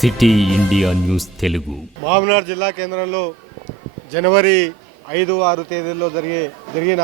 City India news Telugu. Mahabubnagar జిల్లా కేంద్రంలో జనవరి 5-6 తేదీల్లో జరిగిన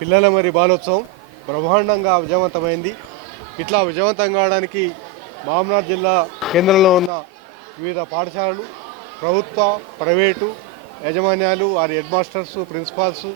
పిల్లల మరి బాలోత్సవం బ్రహ్మాండంగా విజయవంతమైంది. ఇట్లా విజయవంతం కావడానికి మహబూబ్నగర్ జిల్లా కేంద్రంలో ఉన్న వివిధ పాఠశాలలు, ప్రభుత్వ, ప్రైవేటు యాజమాన్యాలు, వారి హెడ్ మాస్టర్స్, ప్రిన్సిపాల్స్,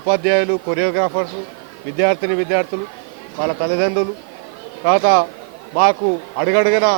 ఉపాధ్యాయులు, కొరియోగ్రాఫర్స్, విద్యార్థులు, వాళ్ళ తల్లిదండ్రులు, తర్వాత మాకు అడుగడుగున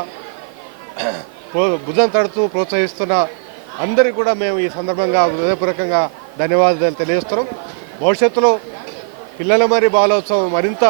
భుజం తడుతూ ప్రోత్సహిస్తున్న అందరికీ కూడా మేము ఈ సందర్భంగా హృదయపూర్వకంగా ధన్యవాదాలు తెలియజేస్తున్నాం. భవిష్యత్తులో పిల్లల మరి బాలోత్సవం మరింత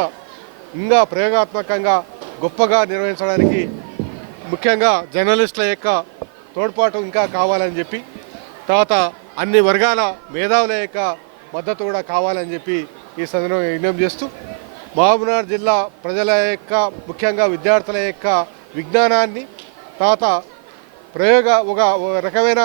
ఇంకా ప్రయోగాత్మకంగా గొప్పగా నిర్వహించడానికి ముఖ్యంగా జర్నలిస్టుల యొక్క తోడ్పాటు ఇంకా కావాలని చెప్పి, తర్వాత అన్ని వర్గాల మేధావుల యొక్క మద్దతు కూడా కావాలని చెప్పి ఈ సందర్భంగా విజ్ఞప్తి చేస్తూ, మహబూబ్నగర్ జిల్లా ప్రజల యొక్క ముఖ్యంగా విద్యార్థుల యొక్క విజ్ఞానాన్ని, తర్వాత ఒక రకమైన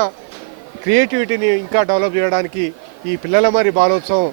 క్రియేటివిటీని ఇంకా డెవలప్ చేయడానికి ఈ పిల్లల మరి బాలోత్సవం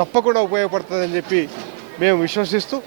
తప్పకుండా ఉపయోగపడుతుందని చెప్పి మేము విశ్వసిస్తూ,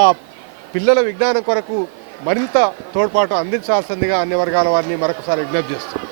ఆ పిల్లల విజ్ఞానం కొరకు మరింత తోడ్పాటు అందించాల్సిందిగా అన్ని వర్గాల వారిని మరొకసారి విజ్ఞప్తి చేస్తాం.